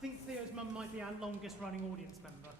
think Theo's mum might be our longest running audience member.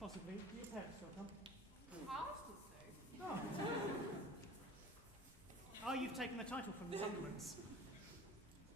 Possibly. Do your parents still come? Ours does so. Oh. Oh, you've taken the title from the Sunderlands.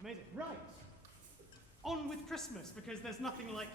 Amazing. Right. On with Christmas, because there's nothing like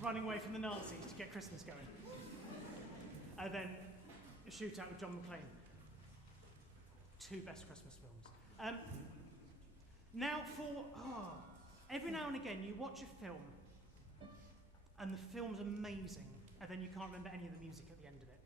running away from the Nazis to get Christmas going. And then a shootout with John McClane. 2 best Christmas films. Now every now and again you watch a film and the film's amazing and then you can't remember any of the music at the end of it.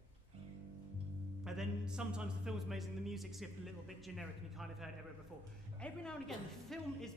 And then sometimes the film's amazing, the music's a little bit generic and you kind of heard it everywhere before. Every now and again the film is,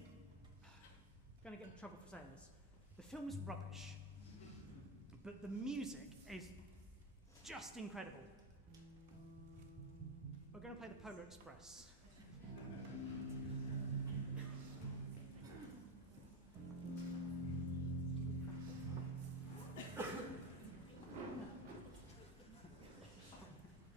I'm going to get in trouble for saying this, the film is rubbish, but the music is just incredible. We're going to play the Polar Express.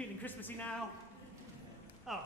feeling Christmassy now? Oh.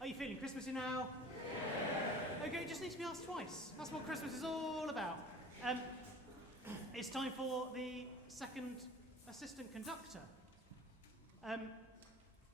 Are you feeling Christmassy now? Yeah. Okay, just need to be asked twice. That's what Christmas is all about. It's time for the second assistant conductor.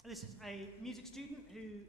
This is a music student who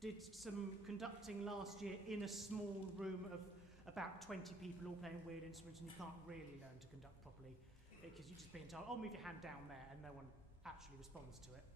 did some conducting last year in a small room of about 20 people all playing weird instruments, and you can't really learn to conduct properly because you're just being told, oh, move your hand down there, and no one actually responds to it.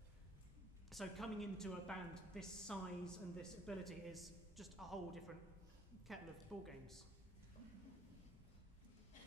So coming into a band this size and this ability is just a whole different kettle of ball games.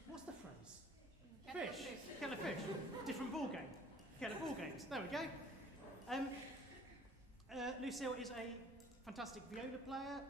What's the phrase? Fish. Kettle of fish. Different ball game. Kettle of ball games. There we go. Lucille is a fantastic viola player,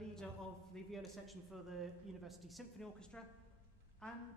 leader of the viola section for the University Symphony Orchestra, and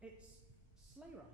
it's Sleigh Ride.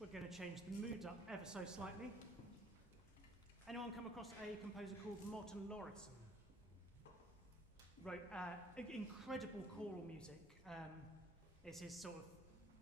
We're going to change the mood up ever so slightly. Anyone come across a composer called Morten Lauridsen? Wrote incredible choral music. It's his sort of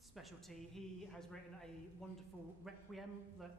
specialty. He has written a wonderful Requiem that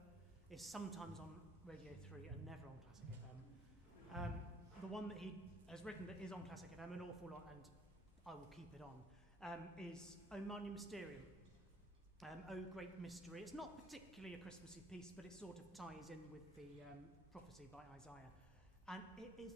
is sometimes on Radio 3 and never on Classic FM. The one that he has written that is on Classic FM an awful lot, and I will keep it on, is O Mysterium. O Great Mystery. It's not particularly a Christmassy piece, but it sort of ties in with the prophecy by Isaiah. And it is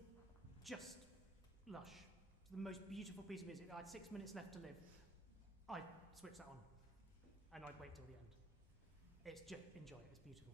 just lush. It's the most beautiful piece of music. I had 6 minutes left to live. I'd switch that on, and I'd wait till the end. It's just, enjoy it, it's beautiful.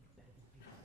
You better be beautiful.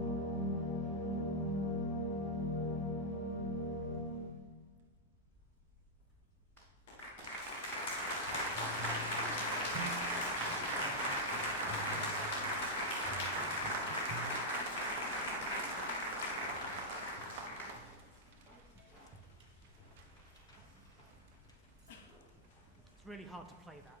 really hard to play that.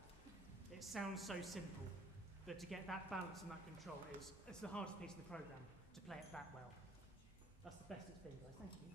It sounds so simple, but to get that balance and that control it's the hardest piece of the programme, to play it that well. That's the best it's been, guys. Thank you.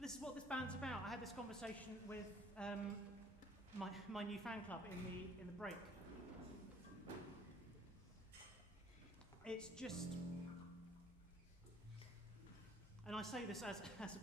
This is what this band's about. I had this conversation with my new fan club in the break. It's just, and I say this as a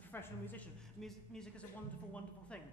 professional musician, music is a wonderful, wonderful thing.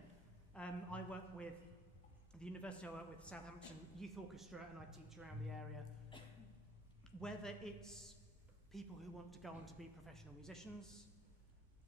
I work with the university, I work with Southampton Youth Orchestra, and I teach around the area. Whether it's people who want to go on to be professional musicians,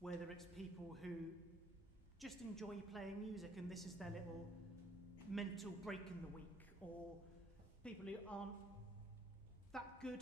whether it's people who just enjoy playing music and this is their little mental break in the week, or people who aren't that good,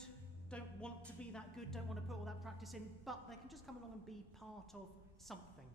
don't want to be that good, don't want to put all that practice in, but they can just come along and be part of something.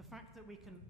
The fact that we can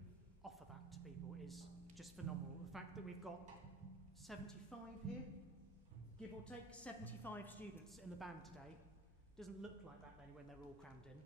offer that to people is just phenomenal. The fact that we've got 75 here, give or take 75 students in the band today, doesn't look like that many when they're all crammed in,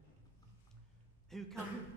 who come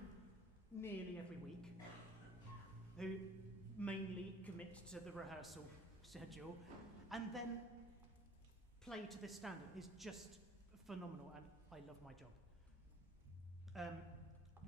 nearly every week, who mainly commit to the rehearsal schedule, and then play to this standard is just phenomenal, and I love my job.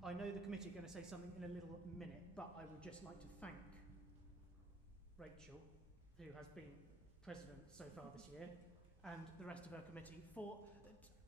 I know the committee are going to say something in a little minute, but I would just like to thank Rachel, who has been president so far this year, and the rest of her committee for,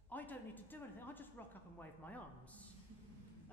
I don't need to do anything, I just rock up and wave my arms.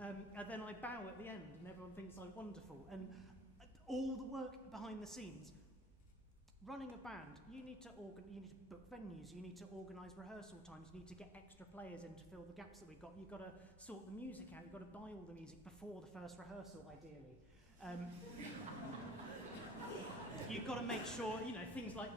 And then I bow at the end and everyone thinks I'm wonderful. And all the work behind the scenes, running a band, you need to book venues, you need to organise rehearsal times, you need to get extra players in to fill the gaps that we've got, you've got to sort the music out, you've got to buy all the music before the first rehearsal, ideally. You've got to make sure, things like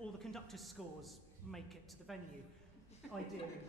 all the conductor's scores make it to the venue, ideally.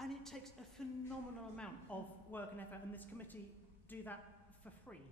And it takes a phenomenal amount of work and effort, and this committee do that for free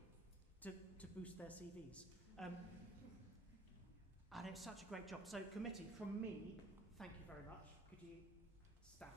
to boost their CVs. And it's such a great job. So committee, from me, thank you very much. Could you stand?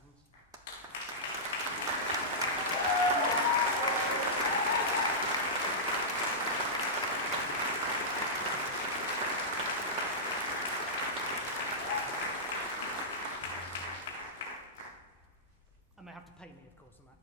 And they have to pay me, of course, on that.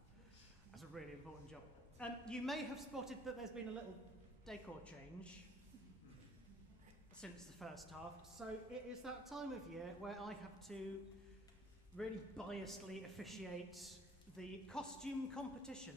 That's a really important job. You may have spotted that there's been a little decor change since the first half. So it is that time of year where I have to really biasedly officiate the costume competition.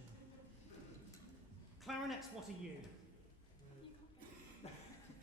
Clarinets, what are you?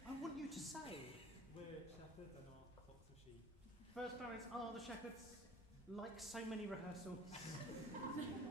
I want you to say. We're shepherds and our flocks and sheep. First clarinets are the shepherds, like so many rehearsals.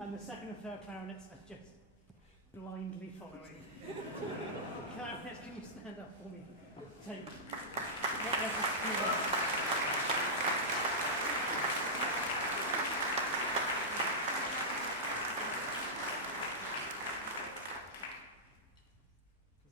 And the second and third clarinets are just blindly following. Clarinets, can you stand up for me? Take whatever you want.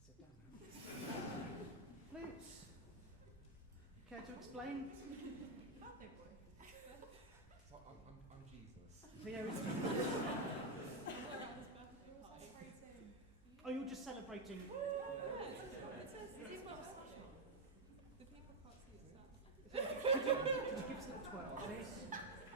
Sit down now. Flutes. Care to explain? So I'm Jesus. Theo is Oh, you're just celebrating. It says, it's not special. The people can't see it. Could you give us a little twirl, please?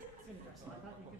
It's in a dress like that, you could.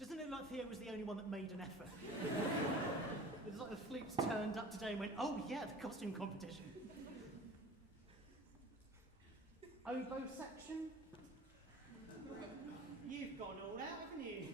Doesn't it look like Theo was the only one that made an effort? It's like the flutes turned up today and went, oh yeah, the costume competition. Oboe section? You've gone all out, haven't you?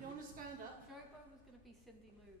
You want to stand up? Drobo was going to be Cindy Lou,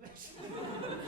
but she didn't come.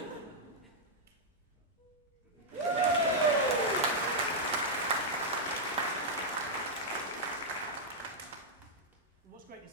What's great is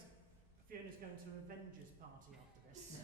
Fiona's going to an Avengers party after this.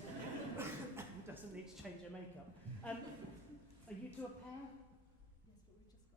Doesn't need to change her makeup. Are you two a pair? Yes, but we've just got hats.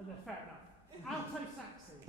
Oh, no, fair enough. Alto saxes.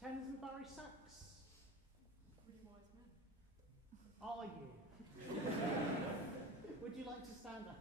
Tenors and Barry sax. Really wise men. Are you? Would you like to stand up?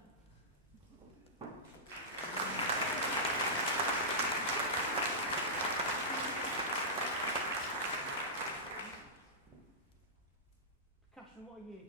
Percussion, what are you?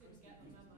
Didn't get the memo.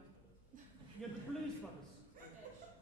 You're the Blues Brothers.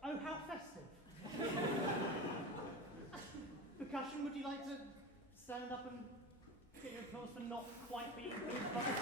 Oh, how festive. Percussion, would you like to stand up and get your applause for not quite being Blues Brothers?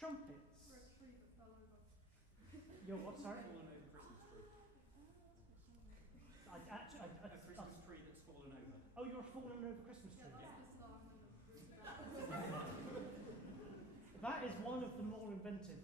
Trumpets. You're what, sorry? Fallen over Christmas tree. A Christmas tree that's fallen over. Oh, you're a fallen over Christmas tree. That is one of the more inventive.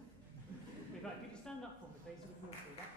Right, could you stand up for me, please, so we can all see that?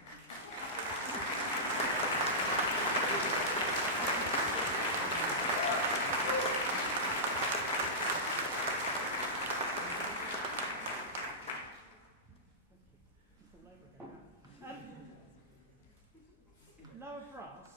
Lower brass,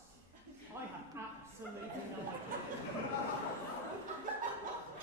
I have absolutely no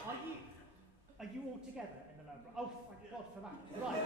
idea. Are you all together in the lower brass? Oh, thank God for that. Right.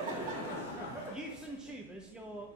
Youths and tubers, you're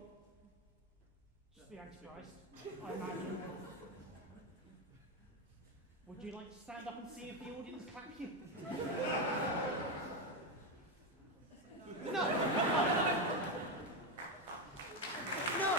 just the Antichrist, I imagine. Would you like to stand up and see if the audience clap you? No! No!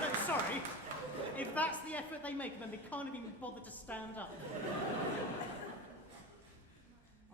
No, sorry. If that's the effort they make, then they can't even bother to stand up.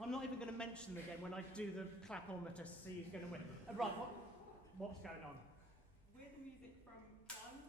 I'm not even going to mention them again when I do the clapometer to see who's going to win. Right, what's going on? We're the music from Guns.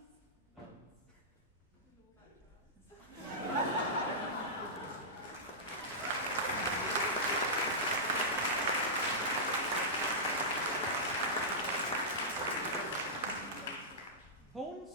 Horns?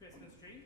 Christmas tree,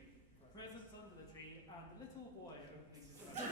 presents under the tree, and the little boy opening the door.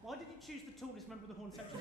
Why did you choose the tallest member of the horn section?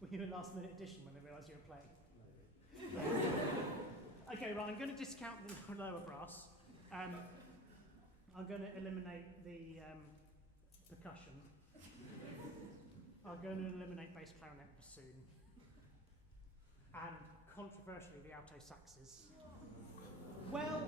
Were you a last minute addition when they realised you were playing? Okay, right, I'm going to discount the lower brass. I'm going to eliminate the percussion. I'm going to eliminate bass clarinet bassoon. And controversially, the alto saxes. Well,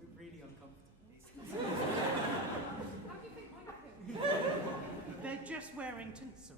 We're really uncomfortable. How do you think I got him? they're just wearing tinsel.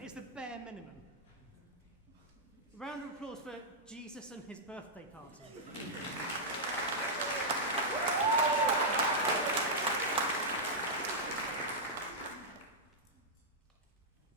It's the bare minimum. Round of applause for Jesus and his birthday party.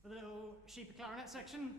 The little sheepy clarinet section.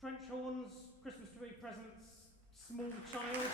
French horns, Christmas tree presents, small child.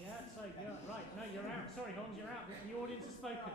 Yeah, so you're right. No, you're out. Sorry, Hans, you're out. The audience has spoken.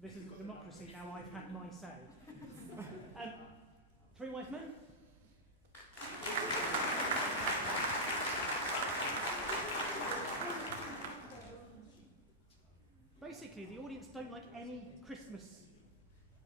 This isn't democracy. Now I've had my say. Three wise men. Basically, the audience don't like any Christmas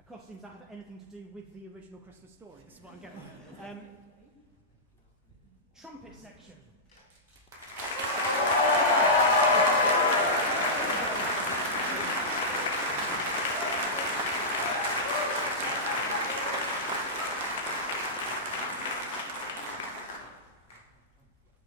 costumes that have anything to do with the original Christmas story. This is what I'm getting. Trumpet section.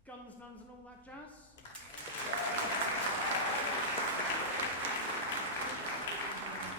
Guns, nuns, and all that jazz.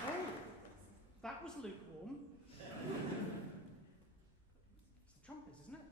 Oh, that was lukewarm. It's the trumpets, isn't it?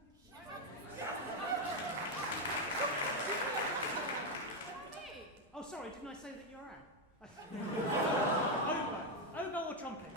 didn't I say that you're out? Oboe or trumpet?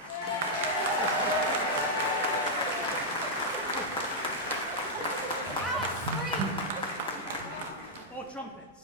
Or trumpets?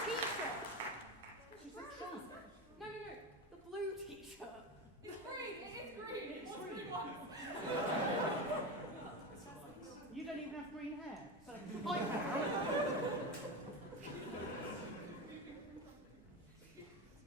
She said trumpet. No, the blue t-shirt. It's green, it is green. It's green one. You don't even have green hair, so I have.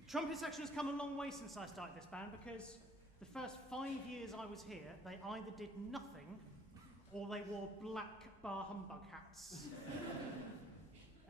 Trumpet section has come a long way since I started this band because the first 5 years I was here, they either did nothing or they wore black bar humbug hats.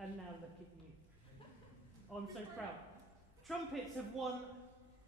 And now look at you. Oh, I'm so proud. Trumpets have won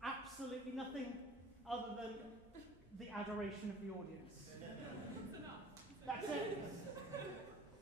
absolutely nothing other than the adoration of the audience. That's it.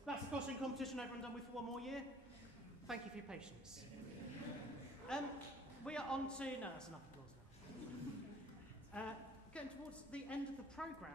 That's the costume competition over and done with for one more year. Thank you for your patience. We are on to... No, that's enough applause now. Getting towards the end of the programme.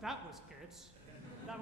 That was good.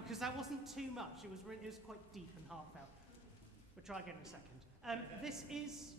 Because that wasn't too much. It was quite deep and heartfelt. We'll try again in a second. This is...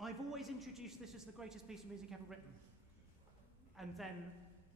I've always introduced this as the greatest piece of music ever written. And then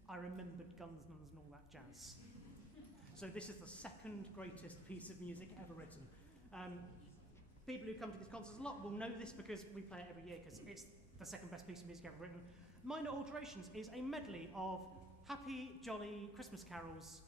I remembered Gunsmans and all that jazz. So this is the second greatest piece of music ever written. People who come to these concerts a lot will know this because we play it every year because it's the second best piece of music ever written. Minor Alterations is a medley of happy, jolly Christmas carols,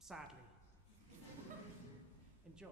sadly. Enjoy.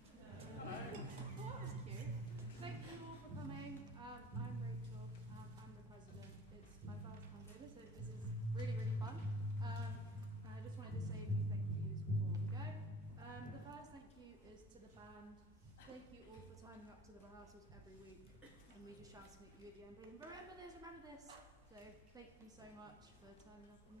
you at the end being, remember this. So thank you so much for turning up and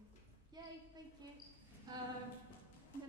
yay, thank you. The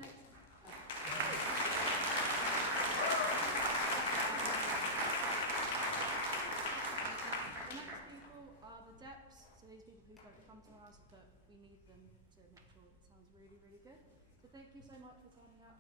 next people are the depths, so these people who don't come to us, but we need them to make sure it sounds really, really good. So thank you so much for turning up.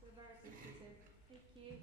We're very appreciative. Thank you.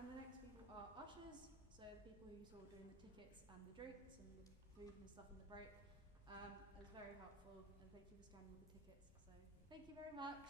And the next people are ushers, so the people who saw doing the tickets and the drinks and the food and stuff in the break. It was very helpful, and thank you for scanning all the tickets. So thank you very much.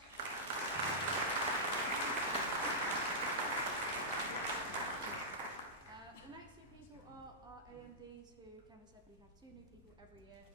The next two people are our AMDs, who Kevin said we have 2 new people every year.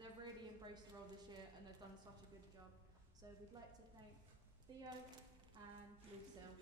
They've really embraced the role this year and they've done such a good job. So we'd like to thank Theo and Withell.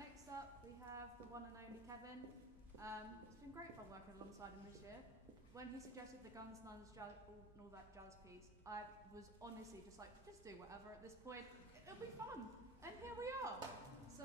Next up, we have the one and only Kevin. It's been great fun working alongside him this year. When he suggested the Guns, Nuns, Jazz, and all that jazz piece, I was honestly just like, just do whatever at this point. It'll be fun. And here we are. So,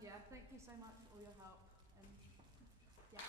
yeah, thank you so much for all your help. And, yeah.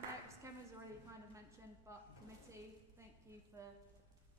Next, Kevin's already kind of mentioned, but committee, thank you for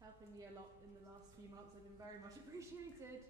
helping me a lot in the last few months. They've been very much appreciated.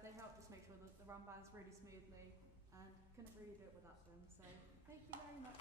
They helped us make sure that the run bands really smoothly, and couldn't really do it without them. So thank you very much.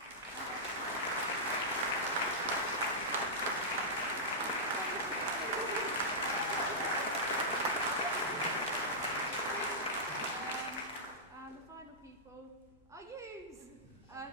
And the final people are yous.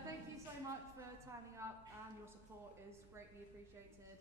Thank you so much for turning up, and your support is greatly appreciated.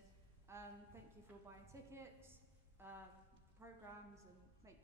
Thank you for buying tickets, programs, and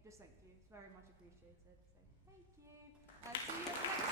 just thank you. It's very much appreciated. So thank you. See you at the next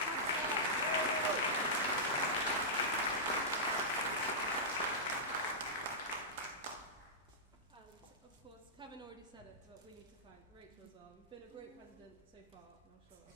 And of course, Kevin already said it, but we need to thank Rachel as well. You've been a great president so far, and I'll show us.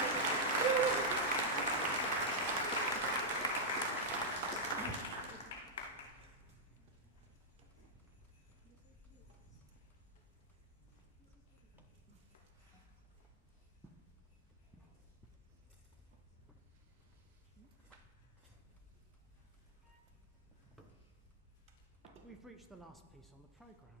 We've reached the last piece on the programme.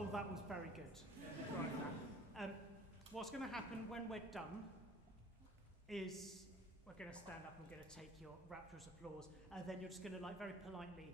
Oh, that was very good. Right, what's going to happen when we're done is we're going to stand up and we're going to take your rapturous applause, and then you're just going to, like, very politely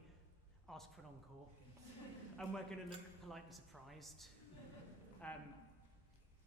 ask for an encore, and we're going to look politely surprised. And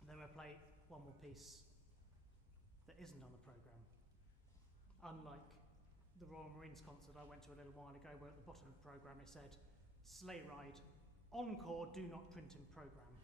then we'll play one more piece that isn't on the programme. Unlike the Royal Marines concert I went to a little while ago, where at the bottom of the programme it said, Sleigh ride, Encore, do not print in programme.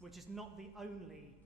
Which is not the only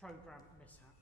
programme mishap.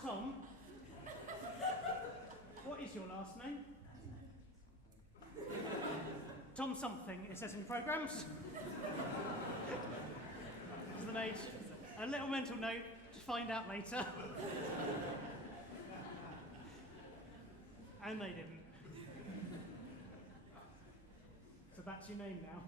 Tom, what is your last name? Tom something, it says in programmes. A little mental note to find out later. And they didn't. So that's your name now.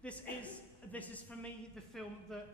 This is for me the film that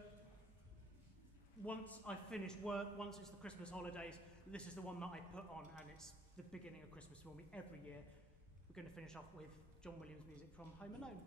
once I finish work, once it's the Christmas holidays, this is the one that I put on, and it's the beginning of Christmas for me every year. We're going to finish off with John Williams' music from Home Alone.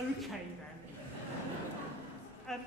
Okay then.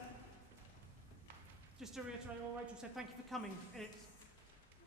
Just to reiterate what Rachel said, thank you for coming.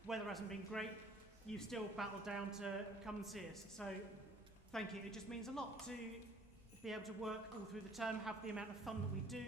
Weather hasn't been great. You've still battled down to come and see us. So thank you. It just means a lot to be able to work all through the term, have the amount of fun that we do,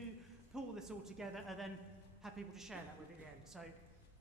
pull this all together, and then have people to share that with at the end. So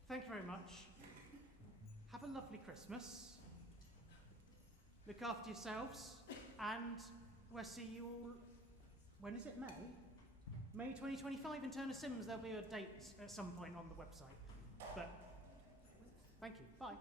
thank you very much. Have a lovely Christmas. Look after yourselves, and we'll see you all. When is it? May? May 2025 in Turner Sims. There'll be a date at some point on the website. But thank you. Bye.